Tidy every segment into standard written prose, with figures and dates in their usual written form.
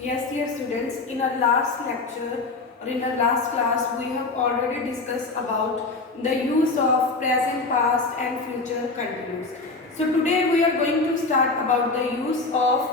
Yes, dear students, in our last lecture or in our last class, we have already discussed about the use of present, past and future continuous. So today we are going to start about the use of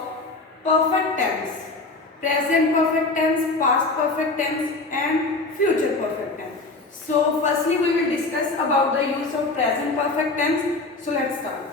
perfect tense, present perfect tense, past perfect tense and future perfect tense. So firstly we will discuss about the use of present perfect tense. So let's start.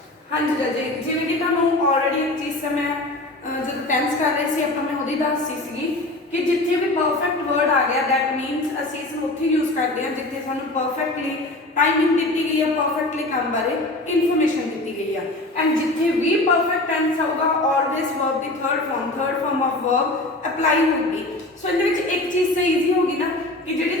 हाँ जी राजे जिवें कि तुहानूं already एक चीज़ से मैं जो tense कर रहे सी ਆਪਾਂ मैं ਉਹਦੀ ਦੱਸੀ ਸੀਗੀ ਕਿ ਜਿੱਥੇ ਵੀ ਪਰਫੈਕਟ ਵਰਡ ਆ ਗਿਆ ਦੈਟ ਮੀਨਸ ਅਸੀਂ ਇਸ ਨੂੰ ਉੱਥੇ ਯੂਜ਼ ਕਰਦੇ ਹਾਂ ਜਿੱਥੇ ਸਾਨੂੰ ਪਰਫੈਕਟਲੀ ਟਾਈਮਿੰਗ ਦਿੱਤੀ ਗਈ ਹੈ ਪਰਫੈਕਟਲੀ ਕੰਮ ਬਾਰੇ ਇਨਫੋਰਮੇਸ਼ਨ ਦਿੱਤੀ ਗਈ ਹੈ ਐਂਡ ਜਿੱਥੇ ਵੀ ਪਰਫੈਕਟ ਟੈਂਸ ਆਊਗਾ always verb the third farm of verb apply ਹੋਊਗੀ ਸੋ ਇਹਦੇ ਵਿੱਚ ਇੱਕ ਚੀਜ਼ ਤਾਂ ਈਜ਼ੀ ਹੋਗੀ ਨਾ ਕਿ ਜਿਹੜੀ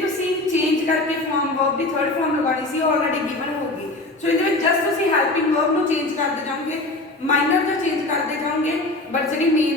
ਤੁਸੀਂ ਚੇਂਜ ਕਰਕੇ ਫਾਰਮ ਵਰਬ ਦੀ ਥਰਡ ਫਾਰਮ ਲਗਾਣੀ ਸੀ ਆਲਰੇਡੀ ਗਿਵਨ ਹੋਗੀ ਸੋ ਇਹਦੇ ਵਿੱਚ ਜਸਟ ਤੁਸੀਂ ਹੈਲਪਿੰਗ ਵਰਬ ਨੂੰ ਚੇਂਜ ਕਰਦੇ ਜਾਓਗੇ ਮਾਈਨਰ ਦਾ ਚੇਂਜ ਕਰਦੇ ਜਾਓਗੇ ਬਟ ਜਿਹੜੀ ਮੇਨ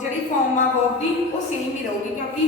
ਜਿਹੜੀ ਫਾਰਮ ਆ ਵਰਬ ਦੀ ਉਹ ਸੇਮ ਹੀ ਰਹੂਗੀ ਕਿਉਂਕਿ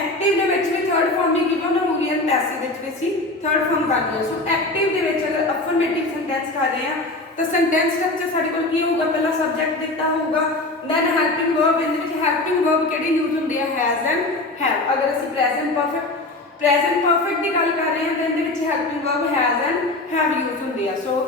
ਐਕਟਿਵ ਦੇ ਵਿੱਚ ਵੀ ਥਰਡ ਫਾਰਮ ਹੀ ਗਿਵਨ ਹੋਊਗੀ ਐਂਡ ਪੈਸਿਵ ਵਿੱਚ ਵੀ ਅਸੀਂ ਥਰਡ ਫਾਰਮ ਕਰ ਰਹੇ ਹਾਂ ਸੋ ਐਕਟਿਵ ਦੇ ਵਿੱਚ ਅਗਰ ਅਫਰਮੇਟਿਵ ਸੈਂਟੈਂਸ ਕਰ ਰਹੇ ਹਾਂ ਤਾਂ ਸੈਂਟੈਂਸ ਸਟਰਕਚਰ ਸਾਡੇ ਕੋਲ ਕੀ ਹੋਊਗਾ ਪਹਿਲਾਂ ਸਬਜੈਕਟ ਦਿੱਤਾ ਹੋਊਗਾ ਦੈਨ ਹੈਲਪਿੰਗ ਵਰਬ ਇਹਦੇ ਵਿੱਚ ਹੈਲਪਿੰਗ ਵਰਬ ਕਿਹੜੇ ਯੂਜ਼ ਹੁੰਦੇ ਆ ਹੈਜ਼ ਐਂਡ ਹੈਵ ਅਗਰ ਅਸੀਂ ਪ੍ਰੈਜ਼ੈਂਟ ਪਰਫੈਕਟ ਦੀ ਗੱਲ ਕਰ ਰਹੇ ਹਾਂ ਤਾਂ ਇਹਦੇ ਵਿੱਚ helping verb has and have use ਹੁੰਦੇ ਆ ਸੋ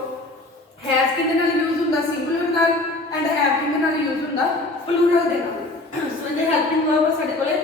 हैज़ किहदे नाल यूज हुंदा सिंगुलर नाल एंड हैव किहदे नाल यूज हुंदा प्लूरल दे नाल सो इहदे हेल्पिंग वर्ब साडे कोले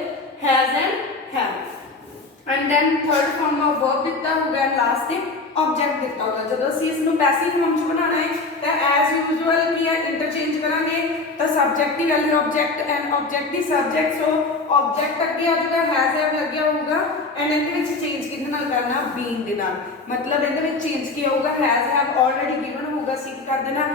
has and have and then third form of verb दिता होगा एंड लास्ट ते ऑब्जेक्ट दिता होगा जब ਅਸੀਂ ਇਸ ਨੂੰ ਪੈਸਿਵ ਫਾਰਮ ਚ ਬਣਾਉਣਾ ਹੈ ਤਾਂ ਐਜ਼ ਯੂਜੂਅਲ ਕੀ ਹੈ ਇੰਟਰਚੇਂਜ ਕਰਾਂਗੇ ਤਾਂ subject the value object and object the subject so object ਅੱਗੇ ਆ ਜਾਊਗਾ ਹੈਜ਼ ਹੈਵ ਲੱਗਿਆ ਹੋਊਗਾ ਐਂਡ ਇਹਦੇ ਵਿੱਚ ਚੇਂਜ ਕਿਹਦੇ ਨਾਲ ਕਰਨਾ ਬੀਨ ਦੇ ਨਾਲ मतलब ਇਹਦੇ ਵਿੱਚ ਚੇਂਜ ਕੀ ਹੋਊਗਾ ਹੈਜ਼ ਹੈਵ ਆਲਰੇਡੀ ਗਿਵਨ ਹੋਊਗਾ ਸੀ ਕੀ ਕਰ ਦੇਣਾ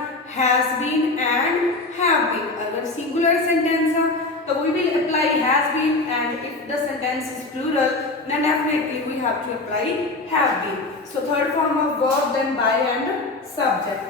has been and have been ਅਗਰ ਸਿੰਗੂਲਰ ਸੈਂਟੈਂਸ ਆ तो we will apply has been and if the sentence is plural then definitely we have to apply have been so third form of verb then by and subject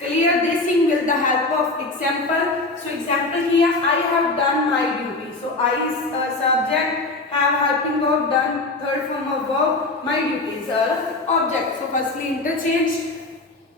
clear this thing with the help of example so example here I have done my duty so I is subject have helping verb done third form of verb my duties are object so firstly interchange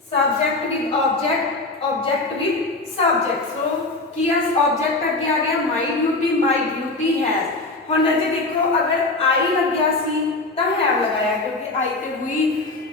subject with object with subject so कि as object अगे आ गया my duty has हुण जे देखो अगर आई लग गया सी तां have लगाया क्योंकि आई ते वी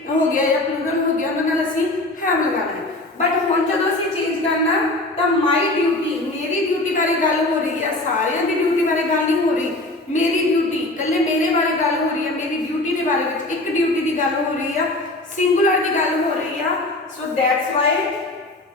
हो गया या प्लूरल हो गया उन्हां नाल असीं हैव लगाना है बट हुण जदों असीं चेंज करना तां माई ड्यूटी मेरी ड्यूटी बारे गल हो रही है सारियां दी ड्यूटी बारे गल नहीं हो रही मेरी ड्यूटी कल्ले मेरे बारे गल हो रही है मेरी ड्यूटी दे बारे विच एक ड्यूटी दी गल हो रही है सिंगुलर दी गल हो रही है so that's why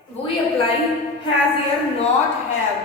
we apply has here not have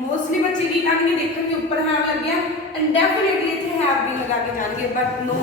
mostly बच्चे की करेंगे देखेंगे ऊपर have लग गया and definitely इथे have भी लगा के जाएंगे but no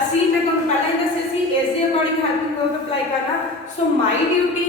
असी मैं तो पहले ही दसे सी is the according helping verb apply करना so my duty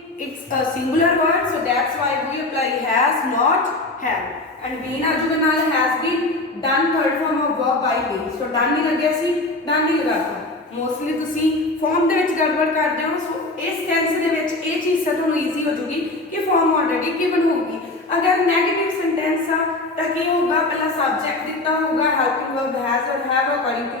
it's a singular word so that's why we apply has not have and been आजूगा नाल has been done third form of verb by been so done नहीं लग गया सी done नहीं लगा mostly ਤੁਸੀਂ farm ਦੇ ਵਿੱਚ ਗੜਬੜ ਕਰਦੇ ਹੋ ਸੋ ਇਸ ਟੈਂਸ ਦੇ ਵਿੱਚ ਇਹ ਚੀਜ਼ ਤੁਹਾਨੂੰ ਈਜ਼ੀ ਹੋ ਜੂਗੀ ਕਿ ਫਾਰਮ ਆਲਰੇਡੀ ਗਿਵਨ ਹੋਊਗੀ ਅਗਰ ਨੈਗੇਟਿਵ ਸੈਂਟੈਂਸ ਆ ਤਾਂ ਕੀ ਹੋਊਗਾ ਪਹਿਲਾਂ ਸਬਜੈਕਟ ਦਿੱਤਾ ਹੋਊਗਾ ਹੈਲਪਿੰਗ ਵਰਬ ਹੈਜ਼ ਔਰ have according to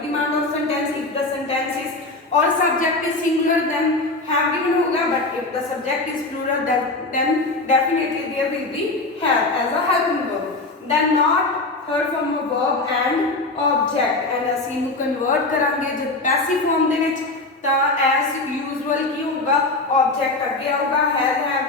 demand of sentence if the sentence is or subject is singular then have given hoga but if the subject is plural then definitely there will be have as a helping verb then not third form of verb and object and ਅਸੀਂ ਨੂੰ convert ਕਰਾਂਗੇ ਜਦ passive farm ਦੇ ਵਿੱਚ ਤਾਂ as usual ਕੀ ਹੋਊਗਾ object ਅੱਗੇ ਆਊਗਾ has have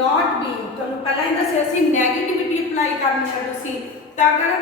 not been ਤੁਹਾਨੂੰ ਪਹਿਲਾਂ ਹੀ ਦੱਸਿਆ ਸੀ ਨੈਗੇਟਿਵਿਟੀ ਅਪਲਾਈ ਕਰਨੀ ਹੈ ਤੁਸੀਂ ਤਾਂ ਅਗਰ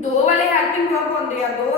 ਦੋ ਵਾਲੇ ਹੈਲਪਿੰਗ ਵਰਬ ਹੁੰਦੇ ਆ ਦੋ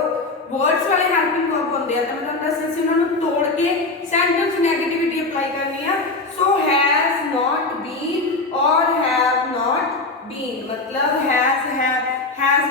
वर्ड्स वाले हेल्पिंग वर्ब होंगे तो मैं दस उन्होंने तोड़ के सेंटेंस नेगेटिविटी अप्लाई करनी है सो हैज नॉट बीन और हैव नॉट बीन मतलब हैज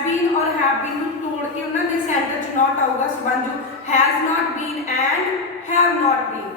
बीन और हैव बीन तोड़ के उन्होंने सेंटेंस नॉट आऊगा सो बन जू has not been and have not been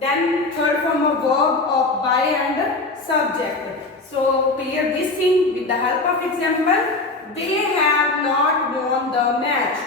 then third form of verb of by and subject so clear this thing with the help of example they have not won the match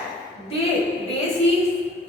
they सी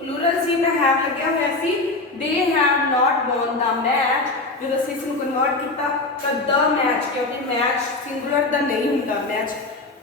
plural सी ਤਾਂ have ਲੱਗਿਆ ਹੋਇਆ ਸੀ they have not won the match ਜਦੋਂ ਅਸੀਂ ਇਸ ਨੂੰ convert ਕੀਤਾ ਤਾਂ the match ਕਿਉਂਕਿ ਮੈਚ ਸਿੰਗੂਲਰ ਦਾ ਨਹੀਂ ਹੁੰਦਾ ਮੈਚ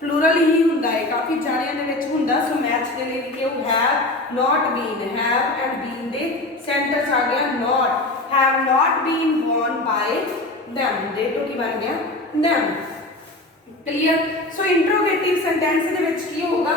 प्लूरल ही ਹੁੰਦਾ ਹੈ ਕਾਫੀ ਜਾਣਿਆਂ ਦੇ ਵਿੱਚ ਹੁੰਦਾ ਸੋ ਮੈਚ ਦੇ ਲਈ ਕਿ ਉਹ have not been have and been ਦੇ ਸੈਂਟੈਂਸ ਆ ਗਿਆ not have not been won by them ਦੇ ਤੋਂ ਕੀ ਬਣ ਗਿਆ them क्लीयर। सो इंट्रोगेटिव सेंटेंस दे विच की होगा,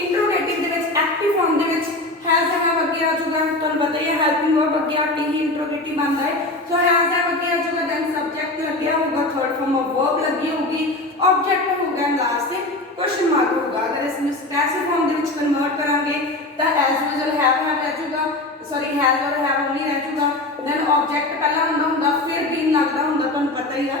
इंट्रोगेटिव दे विच एक्टिव फॉर्म दे विच हैज हैव अगे आ जाऊगा, तुहानू पता ही है हेल्पिंग वर्ब अगे आके ही इंट्रोगेटिव बनता है। सो हैज हैव अगे आ जाऊगा, देन सब्जेक्ट लगे होगा, थर्ड फॉर्म ऑफ वर्ब लगी होगी, ऑब्जेक्ट होगा, लास्ट से क्वेश्चन मार्क होगा। अगर इसमें पैसिव फॉर्म दे विच कन्वर्ट करांगे तो एज यूजुअल हैव रह जाऊगा, सॉरी हैज और हैव ओनली रह जाऊगा, देन ऑब्जेक्ट पहला हुंदा फिर बीन लगदा हुंदा, तुहानू पता ही है,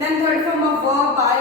then third form of verb by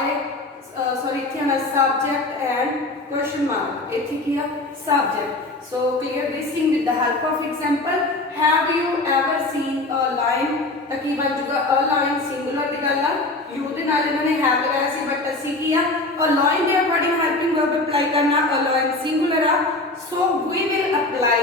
sorry इत्थे है सब्जेक्ट एंड क्वेश्चन मार्क, इत्थे की है subject. So clear this thing with the help of example. Have you ever seen a lion? ਤਾਂ ਕੀ ਬਣ ਜਾਊਗਾ, a lion singular ਦੀ ਗੱਲ ਆ, you ਦੇ ਨਾਲ ਇਹਨਾਂ ਨੇ have ਲਗਾਇਆ ਸੀ, ਬਟ ਅਸੀਂ ਕੀ ਆ a lion ਦੇ ਅਕੋਰਡਿੰਗ ਹੈਲਪਿੰਗ ਵਰਬ ਅਪਲਾਈ ਕਰਨਾ, a lion singular ਆ, so we will apply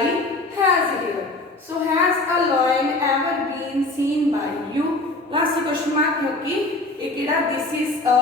has here. So has a lion ever been seen by you? Last question mark क्योंकि ये किहड़ा this is a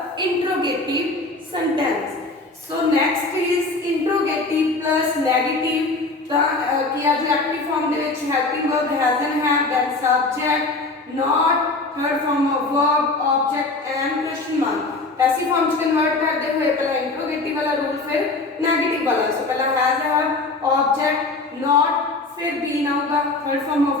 interrogative sentence. So next is interrogative plus negative. किया जो active form दे विच helping verb has and have, then subject not, third form of verb object and question mark. Passive form च convert करते हुए पहला interrogative वाला rule, फिर नेगेटिव वाला। सो पहला हैज हैव ऑब्जेक्ट नॉट, फिर बीन आऊगा, third form of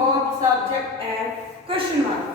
verb subject and question mark.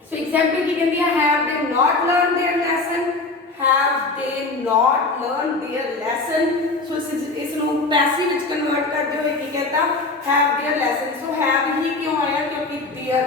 So example की कहती है have they not learn their lesson, have they not learned their lesson. So इसनों passive विच convert करते हुए की कहता have their lesson. So have ही क्यों आया, क्योंकि their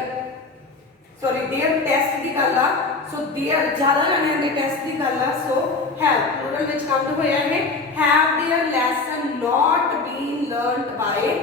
सॉरी their टेस्ट की गल आ, so their ज़्यादा जने दे टेस्ट की गल आ, so have प्लूरल विच काउंट होया है, have their lesson not been learnt by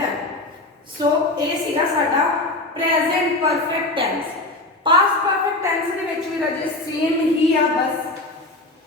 them. So ये सीगा साडा present perfect tense. past perfect tense दे विच भी राजे सेम ही आ, बस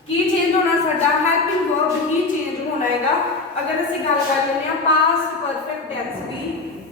की चेंज होना साडा हेल्पिंग वर्ब ही चेंज होना हैगा। अगर ਅਸੀਂ ਗੱਲ ਕਰ ਲੈਂਦੇ ਆ ਪਾਸਟ ਪਰਫੈਕਟ ਟੈਂਸ ਦੀ,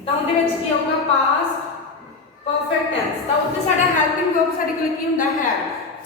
ਤਾਂ ਉਹਦੇ ਵਿੱਚ ਕੀ ਹੋਊਗਾ ਪਾਸਟ ਪਰਫੈਕਟ ਟੈਂਸ, ਤਾਂ ਉੱਥੇ ਸਾਡਾ ਹੈਲਪਿੰਗ ਵਰਬ ਸਾਡੇ ਕੋਲ ਕੀ ਹੁੰਦਾ ਹੈ,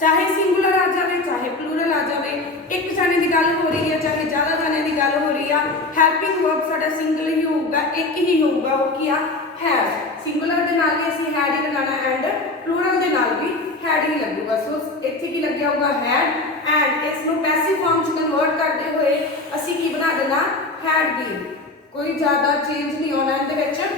ਚਾਹੇ ਸਿੰਗੂਲਰ ਆ ਜਾਵੇ ਚਾਹੇ ਪਲੂਰਲ ਆ ਜਾਵੇ, ਇੱਕ ਜਾਣੇ ਦੀ ਗੱਲ ਹੋ ਰਹੀ ਹੈ ਚਾਹੇ ਜ਼ਿਆਦਾ ਜਾਣੇ ਦੀ ਗੱਲ ਹੋ ਰਹੀ ਆ, ਹੈਲਪਿੰਗ ਵਰਬ ਸਾਡਾ ਸਿੰਗਲ ਹੀ ਹੋਊਗਾ, ਇੱਕ ਹੀ ਹੋਊਗਾ, ਉਹ ਕੀ ਆ हैव। सिंगुलर ਦੇ ਨਾਲ ਵੀ ਅਸੀਂ हैड ਹੀ ਲਗਾਣਾ ਐਂਡ ਪਲੂਰਲ ਦੇ ਨਾਲ ਵੀ हैड ਹੀ ਲੱਗੂਗਾ। ਸੋ ਇੱਥੇ ਕੀ ਲੱਗਿਆ ਹੋਊਗਾ हैड, ਐਂਡ ਇਸ ਨੂੰ ਪੈਸਿਵ ਫਾਰਮ ਚ ਕਨਵਰਟ ਕਰਦੇ ਹੋਏ ਅਸੀਂ ਕੀ ਬਣਾ ਦੇਣਾ हैड ਬੀਨ। ਕੋਈ ਜ਼ਿਆਦਾ ਚੇਂਜ ਨਹੀਂ ਹੋਣਾ ਇਹਦੇ ਵਿੱਚ,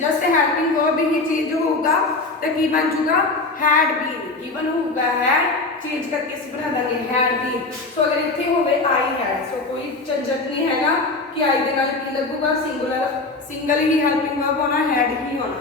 ਜਸਟ ਹੈਲਪਿੰਗ ਵਰਬ ਹੀ ਚੇਂਜ ਹੋਊਗਾ ਤਾਂ ਕੀ ਬਣ ਜਾਊਗਾ हैड ਬੀਨ, ਗਿਵਨ ਹੋਊਗਾ हैड, चेंज करके इस बना देंगे हैड बीन। सो अगर इतने होवे आई हैड, सो कोई झंझट नहीं हैगा कि आई दे नाल की लगूगा सिंगुलर, सिंगल ही हेल्पिंग वर्ब होना, हैड ही होना।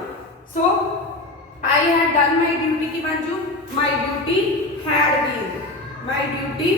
So I had done my duty की बन जू my duty had been, my duty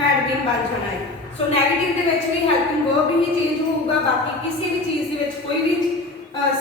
had been बन जाना है। सो नेगेटिव दे विच भी हेल्पिंग वर्ब ही चेंज होगा, बाकी किसी भी चीज़ दे विच कोई भी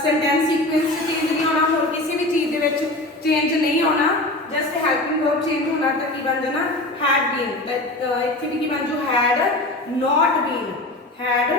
सेंटेंस सीक्वेंस चेंज नहीं होना, और किसी भी चीज़ दे विच चेंज नहीं होना, जस्ट हेल्पिंग वर्ब चेंज होना तो की बन जाना हैड बीन। इत्थे भी की बन जू had not been, had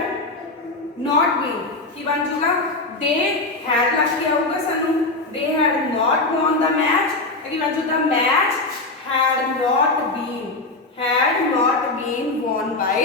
not been की बन जूगा दे हैड लग के आऊगा सानू, they had not won the match, की बन जू the match had not been won by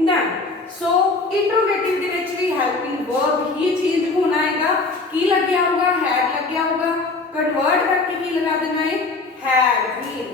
them. So interrogative दे विच भी हेल्पिंग वर्ब ही चेंज होना हैगा, की लगे आऊगा हैड लगे आऊगा, कन्वर्ट करके की लगा देना है हैड बीन,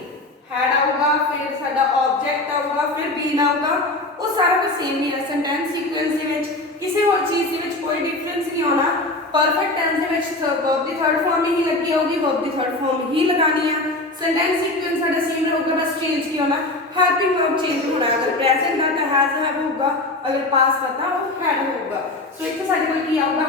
हैड आऊगा, फिर साडा ऑब्जेक्ट आऊगा, फिर बीन आऊगा, वो सारा कुछ सेम ही है। सेंटेंस सीक्वेंस दे विच किसी और चीज़ दे विच कोई डिफरेंस नहीं होना। परफेक्ट टेंस दे विच वर्ब दी थर्ड फॉर्म ही लगी होगी, वर्ब दी थर्ड फॉर्म ही लगानी है। सेंटेंस सीक्वेंस साडा सेम रहूगा, बस चेंज की होना हेल्पिंग वर्ब चेंज होना। अगर प्रेजेंट का हैज हैव होगा, अगर पास्ट का वो हैड होगा। सो इत्थे साडे कोल की आऊगा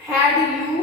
had you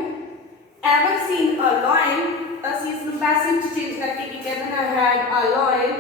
ever seen a lion, ਅਸੀਂ ਇਸ ਨੂੰ ਪੈਸਿਵ ਚ ਚੇਂਜ ਕਰਕੇ ਕੀ ਕਹਿ ਦੇਣਾ had a lion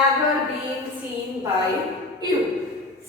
ever been seen by you।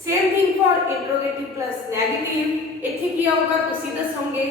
Same thing for interrogative plus negative, ਇੱਥੇ ਕੀ ਆਊਗਾ ਤੁਸੀਂ ਦੱਸੋਗੇ,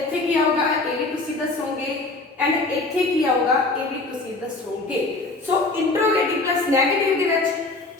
ਇੱਥੇ ਕੀ ਆਊਗਾ ਇਹ ਵੀ ਤੁਸੀਂ ਦੱਸੋਗੇ, ਐਂਡ ਇੱਥੇ ਕੀ ਆਊਗਾ ਇਹ ਵੀ ਤੁਸੀਂ ਦੱਸੋਗੇ। ਸੋ ਇੰਟਰੋਗੇਟਿਵ ਪਲਸ ਨੈਗੇਟਿਵ ਦੇ ਵਿੱਚ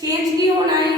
ਚੇਂਜ ਕੀ ਹੋਣਾ ਹੈ,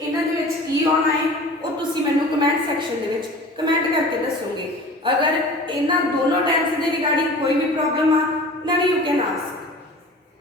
ਇਹਨਾਂ ਦੇ ਵਿੱਚ ਕੀ ਆਉਣਾ ਹੈ, ਉਹ ਤੁਸੀਂ ਮੈਨੂੰ ਕਮੈਂਟ ਸੈਕਸ਼ਨ ਦੇ ਵਿੱਚ ਕਮੈਂਟ ਕਰਕੇ ਦੱਸੋਗੇ। अगर इन्ह दोनों टेंस के रिगार्डिंग कोई भी प्रॉब्लम आ दैन यू कैन आस्क।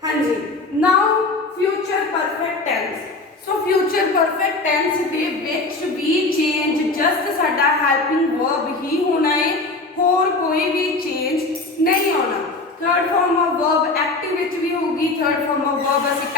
हाँ जी, now future perfect tense. So future perfect tense दे विच भी चेंज जस्ट साडा हेल्पिंग वर्ब ही होना है, होर कोई भी चेंज नहीं होना। Third form of verb active विच भी होगी, थर्ड फॉर्म ऑफ वर्ब असीं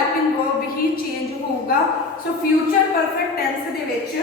ਹੈਲਪਿੰਗ ਵਰਬ ਹੀ ਚੇਂਜ ਹੋਊਗਾ। ਸੋ ਫਿਊਚਰ ਪਰਫੈਕਟ ਟੈਂਸ ਦੇ ਵਿੱਚ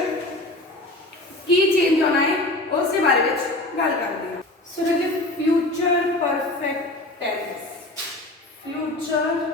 ਕੀ ਚੇਂਜ ਹੋਣਾ ਹੈ ਉਸ ਦੇ ਬਾਰੇ ਵਿੱਚ ਗੱਲ ਕਰਦੇ ਹਾਂ। ਸੋ ਰਾਜੇ future perfect tense, future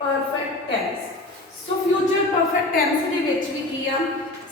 perfect tense. So future perfect tense ਦੇ ਵਿੱਚ ਵੀ ਕੀ ਆ,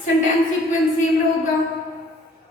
ਸੈਂਟੈਂਸ ਸੀਕੁਐਂਸ ਸੇਮ ਰਹੂਗਾ,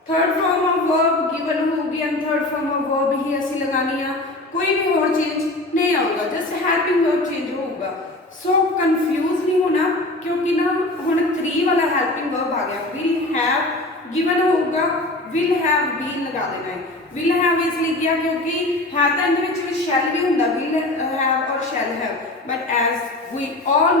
third form of verb given होगी and third form of verb ही असी लगानी आ, कोई भी और चेंज नहीं आऊगा, जस्ट हेल्पिंग वर्ब चेंज होगा। सो कंफ्यूज नहीं होना क्योंकि ना हुण 3 वाला हेल्पिंग वर्ब आ गया, विल हैव गिवन होगा, विल हैव बीन लगा देना है। विल हैव इसलिए किया क्योंकि है तो इहदे विच शैल भी हुंदा, विल हैव और shall have, but as we all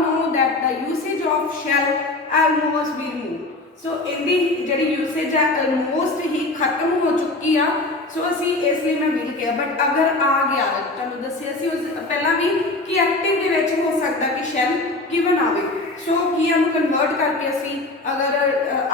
know that the usage of shall almost be removed. So इहदी जिहड़ी यूसेज है ऑलमोस्ट ही खत्म हो चुकी आ। सो असी इसलिए मैं विल किया, बट अगर आ गया तुहानूं दस्सिया सी उस पहला भी कि एक्टिव दे विच हो सकदा कि शैल गिवन आवे। सो की इहनूं कन्वर्ट करके असी अगर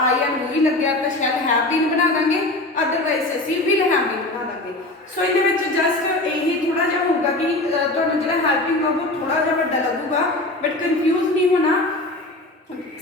आई एंड वही लग्या तो शैल हैव बीन बना देंगे, अदरवाइज असी विल हैव बीन बना देंगे। सो इहदे विच जस्ट यही थोड़ा जिहा होगा कि तुहानूं जिहड़ा हेल्पिंग वर्ब थोड़ा जिहा वड्डा लगूगा, बट कन्फ्यूज नहीं होना।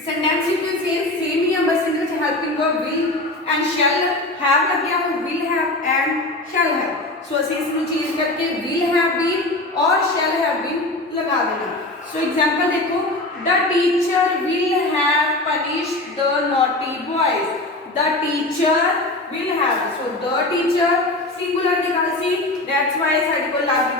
सेंटेंस सीक्वेंस सेम ही है, बस इहदे विच helping verb will and shall have लग गया, तो will have and shall have. So असीं इसनूं चेंज करके विल हैव बीन और शैल हैव बीन लगा देना। सो एग्जांपल देखो, the teacher will have punished the naughty boys, the teacher will have. So the teacher singular की गल सी, that's why साडे कोल लग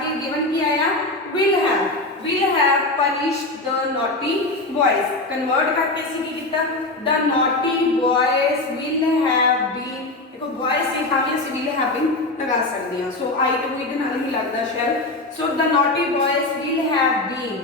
के गिवन की आया will have, will have punished the naughty boys। Convert करके सी की किया, the naughty boys will have been, देखो boys से हम इस will have been लगा सकते हैं। सो आई तो इधर नाल ही लगता शैल। सो the naughty boys will have been,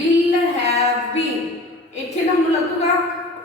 will have been इत्थे तुहानूं लगूगा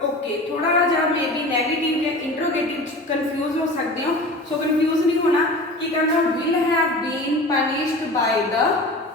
ओके थोड़ा जा मे बी नेगेटिव या इंट्रोगेटिव कंफ्यूज हो सकते हो। सो कंफ्यूज नहीं होना कि कहना will have been punished by the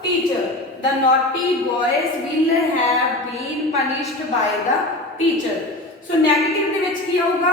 teacher, the naughty boys will have been punished by the teacher। so negative ਦੇ ਵਿੱਚ ਕੀ ਆਊਗਾ,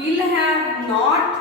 will have not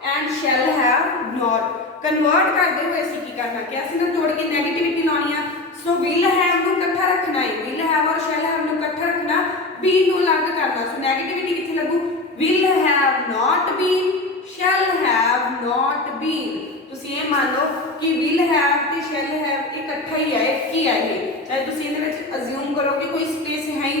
and shall have not। Convert ਕਰਦੇ ਹੋਏ ਅਸੀਂ ਕੀ ਕਰਨਾ ਕਿ ਅਸੀਂ ਨਾ ਤੋੜ ਕੇ ਨੈਗੇਟਿਵਿਟੀ ਲਾਉਣੀ ਆ। ਸੋ will have ਨੂੰ ਇਕੱਠਾ ਰੱਖਣਾ ਹੈ, will have ਔਰ shall have ਨੂੰ ਇਕੱਠਾ ਰੱਖਣਾ, be ਨੂੰ ਅਲੱਗ ਕਰਨਾ। ਸੋ ਨੈਗੇਟਿਵਿਟੀ ਕਿੱਥੇ ਲੱਗੂ, will have not been, shall have not been। ਤੁਸੀਂ ਇਹ ਮੰਨ ਲਓ कि will have ਤੇ shall have ਇਕੱਠਾ ਹੀ ਹੈ, ਇੱਕ ਹੀ ਹੈ ਇਹ, ਚਾਹੇ ਤੁਸੀਂ ਇਹਦੇ ਵਿੱਚ ਅਸਿਊਮ ਕਰੋ ਕਿ ਕੋਈ ਸਪੇਸ ਹੈ ਹੀ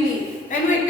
ਨਹੀਂ, ਇਹਨੂੰ ਇੱਕ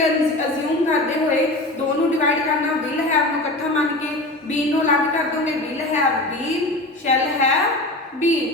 ਅਸਿਊਮ ਕਰਦੇ ਹੋਏ ਦੋ ਨੂੰ ਡਿਵਾਈਡ ਕਰਨਾ, will have ਨੂੰ ਇਕੱਠਾ ਮੰਨ ਕੇ be ਨੂੰ ਅਲੱਗ ਕਰ ਦੋਗੇ, will have been, shall have been।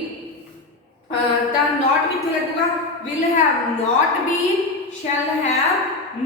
ਤਾਂ not ਕਿੱਥੇ ਲੱਗੂਗਾ, will have not been, shall have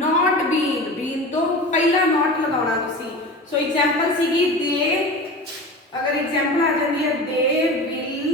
not been। been ਤੋਂ ਪਹਿਲਾ not ਲਗਾਉਣਾ ਤੁਸੀਂ। ਸੋ ਐਗਜ਼ਾਮਪਲ ਸੀਗੀ ਦੇ, अगर एग्जाम्पल आ जाती है they will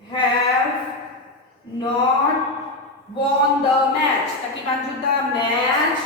have not won the match, ताकि बन जुदा match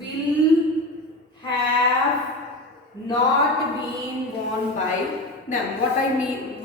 will have not been won by them।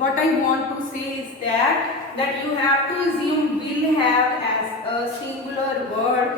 what I want to say is that you have to assume will have as a singular word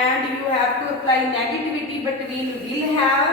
and you have to apply negativity between will have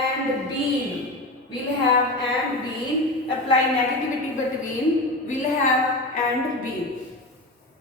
and been, will have and been, apply negativity between will have and been।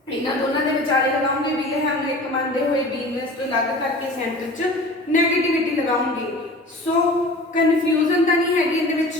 ਇਹਨਾਂ ਦੋਨਾਂ ਦੇ ਵਿਚਾਲੇ ਲਗਾਉਂਗੇ will have ਨੂੰ ਇੱਕ ਮੰਨਦੇ ਹੋਏ been ਨੂੰ ਇਸ ਤੋਂ ਅਲੱਗ ਕਰਕੇ ਸੈਂਟਰ 'ਚ ਨੈਗੇਟਿਵਿਟੀ ਲਗਾਉਂਗੇ। ਸੋ ਕਨਫਿਊਜ਼ਨ ਤਾਂ ਨਹੀਂ ਹੈਗੀ ਇਹਦੇ ਵਿੱਚ।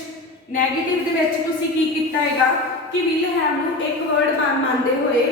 ਨੈਗੇਟਿਵ ਦੇ ਵਿੱਚ ਤੁਸੀਂ ਕੀ ਕੀਤਾ ਹੈਗਾ ਕਿ will have ਨੂੰ ਇੱਕ ਵਰਡ ਮੰਨਦੇ ਹੋਏ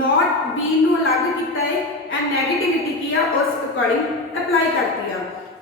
not been ਨੂੰ ਅਲੱਗ ਕੀਤਾ ਹੈ ਐਂਡ ਨੈਗੇਟਿਵਿਟੀ ਕੀ ਆ ਉਸ ਅਕੋਰਡਿੰਗ ਅਪਲਾਈ ਕਰਤੀ ਆ।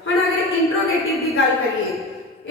ਹੁਣ ਅਗਰ ਇੰਟਰੋਗੇਟਿਵ ਦੀ ਗੱਲ ਕਰੀਏ,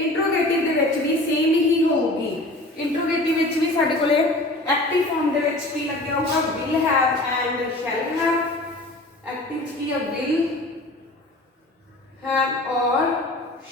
ਇੰਟਰੋਗੇਟਿਵ ਦੇ ਵਿੱਚ ਵੀ ਸੇਮ ਹੀ ਹੋਊਗੀ। ਇੰਟਰੋਗੇਟਿਵ ਵਿੱਚ ਵੀ ਸਾਡੇ ਕੋਲੇ ਐਕਟਿਵ ਫਾਰਮ ਦੇ ਵਿੱਚ ਕੀ ਲੱਗਿਆ ਹੋਊਗਾ, will have and shall have। Active 'ਚ ਕੀ ਆ, will have ਔਰ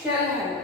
shall have।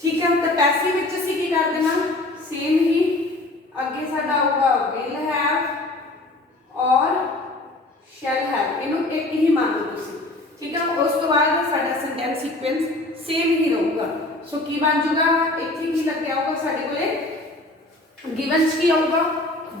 ਠੀਕ ਹੈ, ਤਾਂ ਪੈਸਿਵ ਵਿੱਚ ਅਸੀਂ ਕੀ ਕਰ ਦੇਣਾ, ਸੇਮ ਹੀ ਅੱਗੇ ਸਾਡਾ ਆਊਗਾ will have ਔਰ shall have। ਇਹਨੂੰ ਇੱਕ ਹੀ ਮੰਨ ਲਓ ਤੁਸੀਂ। ठीक है, उस तो बाद साडा सेंटेंस सीक्वेंस सेम ही रहूगा। सो की बन जाऊगा, इत्थे की लग गया होगा साडे कोले गिवन की आऊगा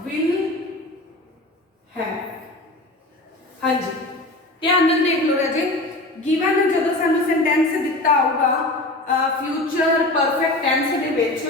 will have। हाँ जी, ध्यान नाल देख लो राजे, गिवन जदों सानू सेंटेंस दिता होगा फ्यूचर परफेक्ट टेंस दे विच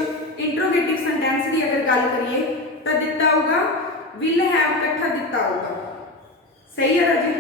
इंट्रोगेटिव सेंटेंस की अगर गल करिए ਤਾਂ ਦਿੱਤਾ ਹੋਊਗਾ will have ਇਕੱਠਾ ਦਿੱਤਾ ਹੋਊਗਾ। सही है राजे?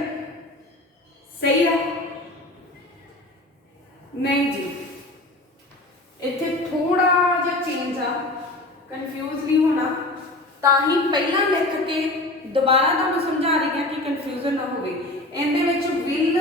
सही है? नहीं जी, इत्थे थोड़ा जिहा चेंज आ, कन्फ्यूज नहीं होना, ताही पहला लिख के दोबारा तुहानूं समझा रही हां कि कन्फ्यूजन ना होवे। इहदे विच will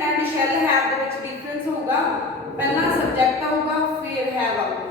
and shall have they which difference होगा। पहला सब्जैक्ट आऊगा फिर have आऊगा,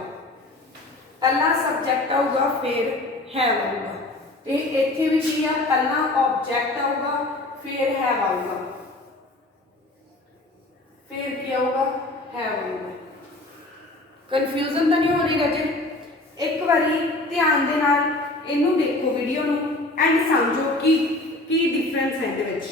पहला सब्जैक्ट आऊगा फिर have आऊगा। ਤੇ ਇੱਥੇ ਵੀ ਕੀ ਆ, ਪਹਿਲਾਂ ਆਬਜੈਕਟ ਆਊਗਾ ਫਿਰ ਹੈਵ ਆਊਗਾ, ਫਿਰ ਕੀ ਆਊਗਾ, ਹੈਵ ਆਊਗਾ। ਕਨਫਿਊਜ਼ਨ ਤਾਂ ਨਹੀਂ ਹੋ ਰਹੀ ਰਾਜੇ? ਇੱਕ ਵਾਰੀ ਧਿਆਨ ਦੇ ਨਾਲ ਇਹਨੂੰ ਦੇਖੋ ਵੀਡੀਓ ਨੂੰ ਐਂਡ ਸਮਝੋ ਕਿ ਕੀ ਡਿਫਰੈਂਸ ਹੈ ਇਹਦੇ ਵਿੱਚ।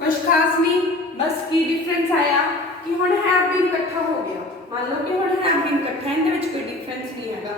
ਕੁਛ ਖਾਸ ਨਹੀਂ, ਬਸ ਕੀ ਡਿਫਰੈਂਸ ਆਇਆ कि हुण हैव बीन इकट्ठा हो गया। मान लो कि हुण हैव बीन इकट्ठा, इहदे विच कोई डिफरेंस नहीं हैगा।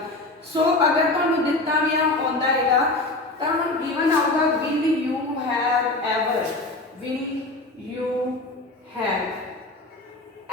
सो अगर तुहानूं दित्ता भी आउंदा हैगा तां हुण गिवन आऊगा will you have ever, will you have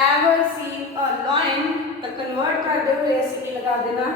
ever seen a lion, तां कन्वर्ट करदे होए असीं की लगा देना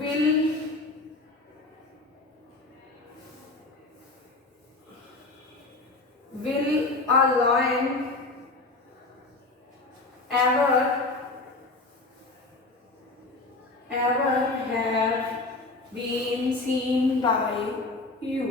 will a lion ever have been seen by you?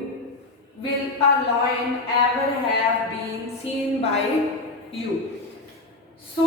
Will a lion ever have been seen by you? So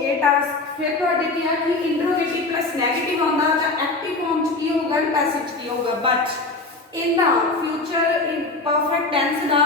ये task फिर तुहाडे ते आ कि इंट्रोगेटिव प्लस नैगेटिव आउंदा तां एक्टिव फॉर्म च की होगा, पैसिव च की होगा। बट इनदा फ्यूचर इन परफेक्ट टेंस दा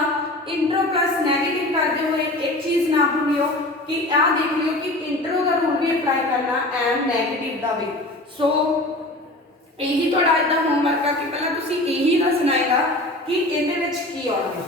इंट्रो प्लस नैगेटिव करते हुए एक चीज़ ना भूलियो कि आ देख लियो कि इंट्रो का रूल भी अप्लाई करना एंड नैगेटिव का भी। सो यही थोड़ा इदा होमवर्क है कि पहला तुसी यही दसना है कि इहदे विच की आउणा है।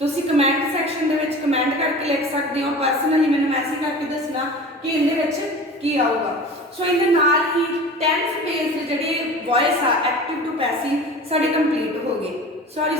तुसी कमेंट सैक्शन दे विच कमेंट करके लिख सकते हो, परसनली मैंने मैसेज करके दसना कि इहदे विच की आऊगा। सो इहदे नाल ही टेंस बेस्ड जिहड़े वॉइस आ एक्टिव टू पैसिव साडे कंप्लीट हो गए। सॉरी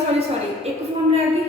एक फॉर्म रह गई,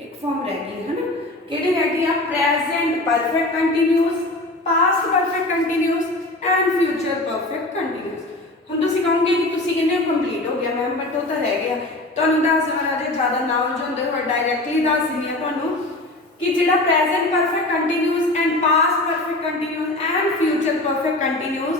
एक फॉर्म रह गई है ना, किहड़ी रह गई आ? Present perfect continuous, past perfect continuous and future perfect continuous. हुण तुसीं कहोगे कि तुसीं कहंदे कंप्लीट हो गया मैम, बट वो तो रह गया। तुहानूं दस देवां जे ज़्यादा ना उलझाउंदे होए डायरैक्टली दस दिंदी हां तुहानूं कि जिहड़ा present perfect continuous and past perfect continuous and future perfect continuous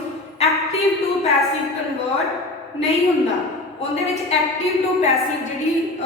active to passive convert नहीं हुंदा। ਉਹਦੇ ਵਿੱਚ ਐਕਟਿਵ ਟੂ ਪੈਸਿਵ ਜਿਹੜੀ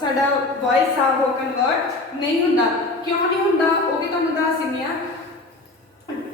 ਸਾਡਾ ਵੌਇਸ ਆ ਉਹ ਕਨਵਰਟ ਨਹੀਂ ਹੁੰਦਾ। ਕਿਉਂ ਨਹੀਂ ਹੁੰਦਾ ਉਹ ਵੀ ਤੁਹਾਨੂੰ ਦੱਸ ਦਿੰਦੀ ਆ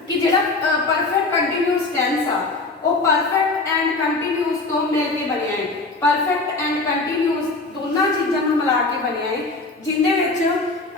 ਕਿ ਜਿਹੜਾ ਪਰਫੈਕਟ ਕੰਟੀਨਿਊਸ ਟੈਂਸ ਆ ਉਹ ਪਰਫੈਕਟ ਐਂਡ ਕੰਟੀਨਿਊਸ ਤੋਂ ਮਿਲ ਕੇ ਬਣਿਆ ਹੈ। ਪਰਫੈਕਟ ਐਂਡ ਕੰਟੀਨਿਊਸ ਦੋਨਾਂ ਚੀਜ਼ਾਂ ਨੂੰ ਮਿਲਾ ਕੇ ਬਣਿਆ ਹੈ, ਜਿੰਦੇ ਵਿੱਚ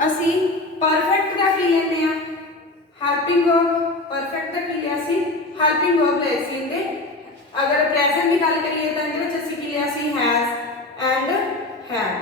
ਅਸੀਂ ਪਰਫੈਕਟ ਦਾ ਕੀ ਲੈਂਦੇ ਆ? Helping verb. ਪਰਫੈਕਟ ਦਾ ਕੀ ਲਿਆ ਸੀ? ਹੈਲਪਿੰਗ ਵਰਬ ਲਿਆ ਸੀ ਇਹਦੇ। अगर प्रेजेंट की गल करिए तो इहदे विच असीं की लिया सी हैज़ एंड हैड,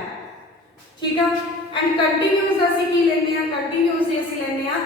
ठीक है। एंड कंटीन्यूअस असीं की लैंदे आ? कंटीन्यूअस असीं लैंदे आ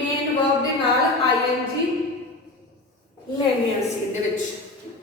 मेन वर्ब दे नाल आईएनजी लैंदे आ असीं इहदे विच।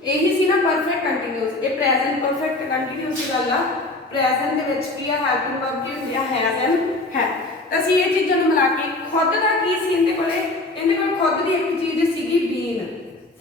यही सी ना परफेक्ट कंटीन्यूअस। ये प्रेजेंट परफेक्ट कंटीन्यूअस की गल आ। प्रेजेंट दे विच की आ हेल्पिंग वर्ब की हुंदी आ हैज़ एंड हैड। तां असीं ये चीज़ां नूं मिला के खुद दा की सी इहदे कोले? इहदे कोल खुद दी एक चीज़ सीगी बीन,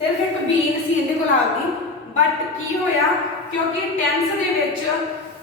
सिर्फ एक बीन सी इहदे कोल आ गई। बट की होया क्योंकि टेंस दे विच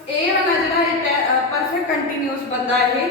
ए वाला जिहड़ा परफेक्ट कंटीन्यूअस बंदा ये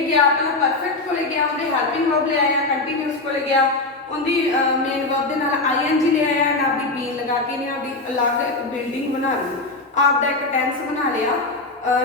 गया पहला परफेक्ट कोले गया, उहदे हेल्पिंग वर्ब ले आया, कंटीन्यूअस कोले गया, उहदी मेन वर्ब दे नाल आईएनजी ले आया, आपदी बीन लगा के ने आपदी अलग एक बिल्डिंग बना ली, आपदा एक टेंस बना लिया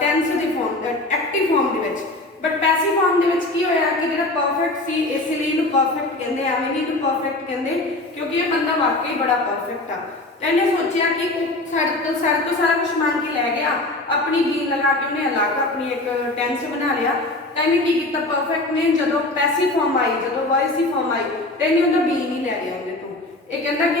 टेंस दे फॉर्म एक्टिव फॉर्म दे विच। बट पैसिव फॉर्म दे विच की होया कि जिहड़ा परफेक्ट सी इसलिए इहनूं परफेक्ट कहंदे, एवें नहीं इहनूं परफेक्ट कहंदे क्योंकि ये बंदा वाकई बड़ा परफेक्ट आ। तो इन्हें सोचा कि सारे तो सारा कुछ मान के लै गया, अपनी बीन लगा के उन्हें अलग अपनी एक टेंस बना लिया। तो इन्हें की किया परफेक्ट ने जो पैसिव फॉर्म आई, जो वॉइस की फॉर्म आई तो इन्हें उहदा बीन ही लै लिया उहदे तो। ये कहता कि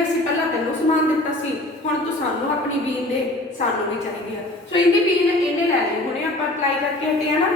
असीं पहलां तैनूं समान दिता सी, हुण तूं सानूं अपनी बीन दे, सानूं भी चाहिदी है। सो इहदी बीन इहने लै लई। हुणे आपां अप्लाई करके हटे ना,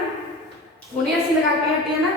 हुणे असीं लगा के हटे ना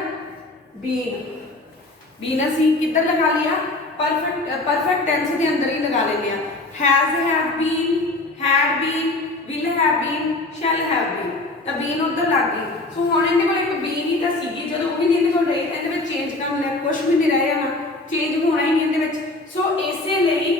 बीन असीं किधर लगा लिया? परफेक्ट टेंस के अंदर ही लगा लेंगे। Has have been, had been, will have been, shall have been, तो बीन उधर लग गई। सो हुण इहदे कोल एक बीन ही तो सीगी, जदों भी नहीं इहदे कोल रही तो इहदे विच चेंज करन लैक कुछ भी नहीं रह जाना, ਚੇਂਜ ਹੋਣਾ ਹੀ ਨਹੀਂ ਇਹਦੇ ਵਿੱਚ। ਸੋ ਇਸੇ ਲਈ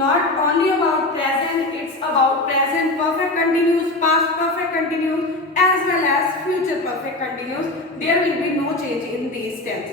not only about present, it's about present perfect continuous, past perfect continuous, as well as future perfect continuous. There will be no change in these tense.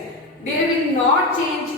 There will not change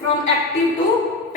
from active to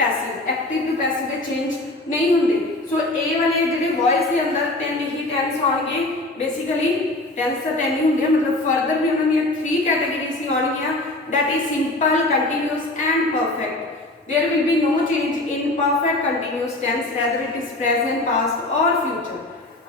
passive. Active to passive में change नहीं होंगे। So A वाले जिहड़े voice के अंदर तीन ही tense आउणगे, basically tense तो तीन ही होंगे, मतलब further भी उन्होंने 3 categories he आउणगियां, that is simple, continuous and perfect. There will be no change in perfect continuous tense, whether it is present, past or future.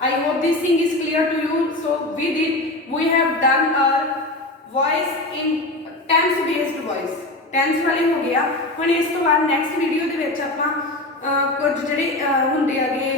I hope this thing is clear to you. So we have done our voice in tense based voice. Tense वाले हो गया। हुण इस तो बाद next video दे विच आपां कुछ जिहड़े हुंदे आगे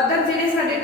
अदर जिहड़े साडे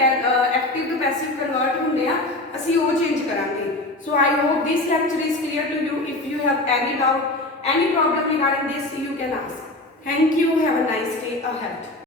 active to passive convert हुंदे आ असीं ਉਹ change करांगे। So I hope this lecture is clear to you. If you have any doubt, any problem regarding this, you can ask. Thank you. Have a nice day ahead.